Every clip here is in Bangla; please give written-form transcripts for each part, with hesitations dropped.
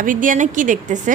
আবির দিয়া না কি দেখতেছে?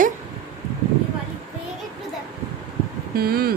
হুম।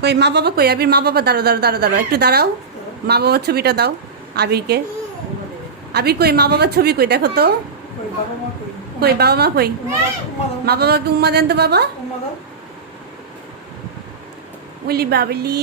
কই মা বাবা কই? আবির মা বাবা দাঁড়াও দাঁড়াও দাঁড়াও দাঁড়াও, একটু দাঁড়াও। মা বাবার ছবিটা দাও আবিরকে। আবির কই মা বাবার ছবি কই? দেখো তো। কই বাবা মা কই? মা বাবাকে উম্মা দেন তো বাবা। উলি বাবলি।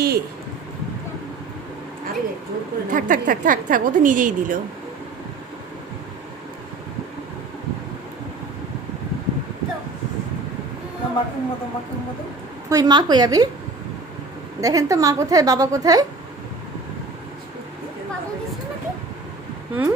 থাক থাক থাক থাক থাক, ও তো নিজেই দিল। কই মা কই আবির? দেখেন তো মা কোথায়, বাবা কোথায়? হুম,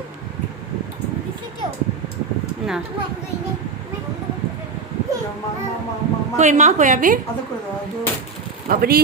না। কই মা কই আবির? বাবারি,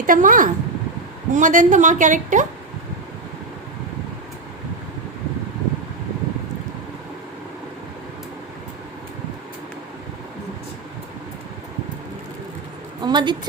এটা মা? উম্মা দেন তো মাকে আরেকটা। উম্মা দিচ্ছ?